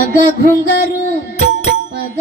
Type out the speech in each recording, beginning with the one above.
पग घुंगरू बांध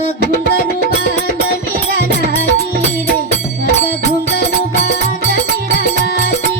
मीरा नाची रे, पग घुंगरू बांध मीरा नाची,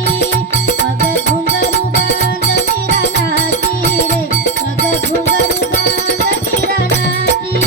पग घुंगरू बांध मीरा नाची रे, पग घुंगरू बांध मीरा नाची,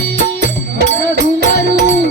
पग घुंगरू बांध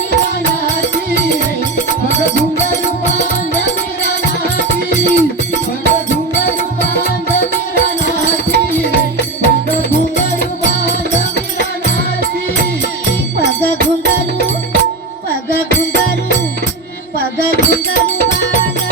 मीरा नाची रे, पग घुंगरू बांध मीरा नाची, पग घुंगरू बांध मीरा नाची रे, पग घुंगरू बांध मीरा नाची, पग घुंगरू बांध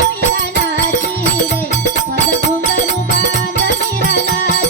मीरा नाची रे, पग घुंगरू बांध मीरा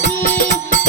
नाची,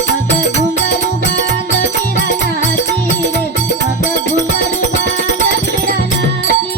पग घुंगरू बांध मीरा नाची रे, पग घुंगरू बांध मीरा नाची,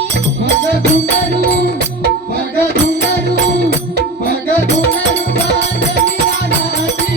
पग घुंगरू बांध मीरा नाची रे, पग घुंगरू बांध मीरा नाची,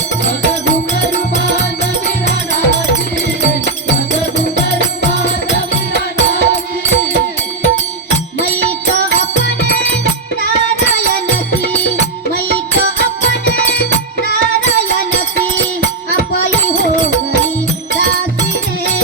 पग घुंगरू बांध मीरा नाची रे, पग घुंगरू बांध मीरा नाची, मैं तो अपने नारायण की, मैं तो अपने नारायण की अपई हो गई दासी रे,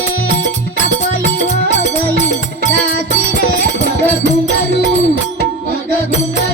अपई हो गई दासी रे, पग घुंगरू बांध मीरा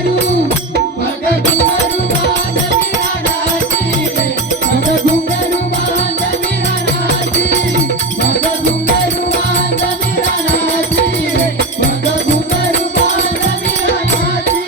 नाची रे, पग घुंगरू बांध मीरा नाची, पग घुंगरू बांध मीरा नाची रे, पग घुंगरू बांध मीरा नाची,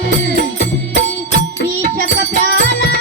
विषक प्याला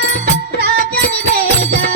राजन भेजा,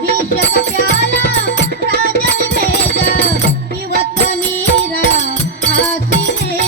विषक प्याला राजन भेजा, पिवत मीरा हासी रे,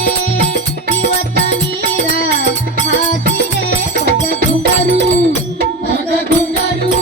पिवत मीरा हासी रे, पग घुंगरू पग घुंगरू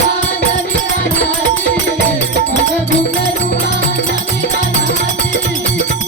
बांध मीरा नाची रे, पग घुंगरू बांध मीरा नाची,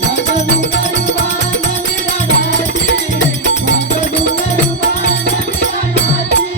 पग घुंगरू बांध मीरा नाची रे, पग घुंगरू बांध मीरा नाची,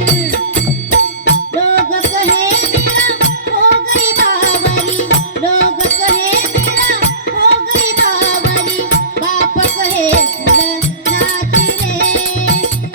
लोग कहे मीरा हो गई बावरी, लोग कहे मीरा हो गई बावरी, बाप कहे फूल नाची रे,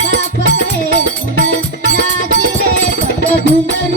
बाप कहे फूल नाची रे, पग घुंगरू